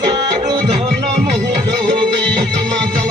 সারু ধন মহুল বেটিমা চল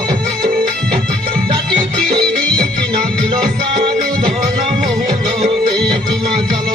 জাতি কিরি কিনা দিল সারু ধন মহুল বেটিমা চল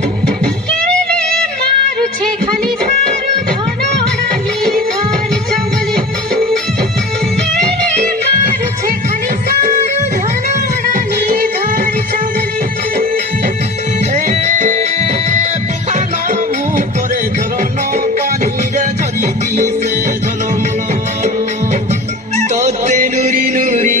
তোতে নুরি নুরি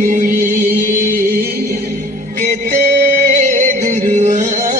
মুই কেতে দূর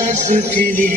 আসুଥିଲି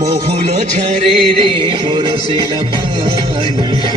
মহুল ঝরে রে বরসিলা পানি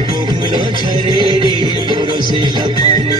মহুল ঝরে রে বরসিলা পানি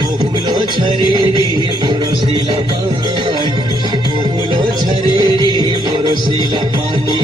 মহুল ঝরে রে বরসিলা পানি মহুল ঝরে রে বরসিলা পানি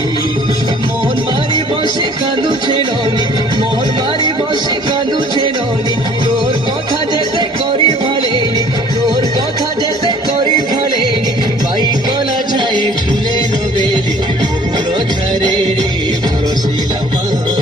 মোহন মারি বসে কাঁদুছে ননি মোহন মারি বসে কাঁদুছে ননি তোর কথা যেতে করি ভালেনি তোর কথা যেতে করি ভালেনি বাই কলা যায় ফুলে নবেলি মহুল ঝরে রে বরসিলা পানি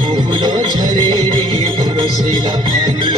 মহুল ঝরে রে বরসিলা পানি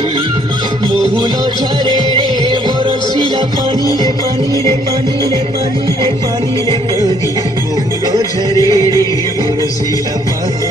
মহুল ঝরে রে বরসিলা পানি রে পানি রে পানি রে পানি রে পানি রে পানি মহুল ঝরে রে বরসিলা পানি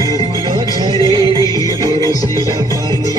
মহুল ঝরে রে বরসিলা পানি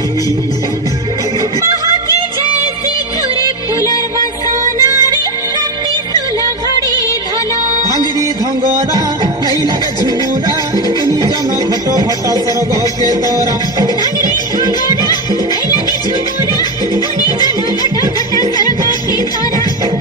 ভাঙ্গিরি ধঙ্গরা নাই লাগে ঝুমুরা তুমি জন ঘট ঘট স্বর্গ কে তোরা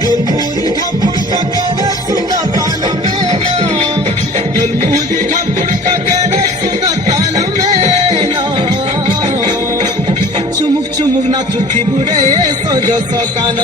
ঝুলমুরি ঠাকুর কাকেরে সুন্দর তান মেলা ঝুলমুরি ঠাকুর কাকেরে সুন্দর তান মেলা চুমুক চুমুক নাচুথি বুড়ে সজ সকান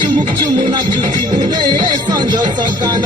চুমুক চুমুক নাচুথি বুড়ে সজ সকান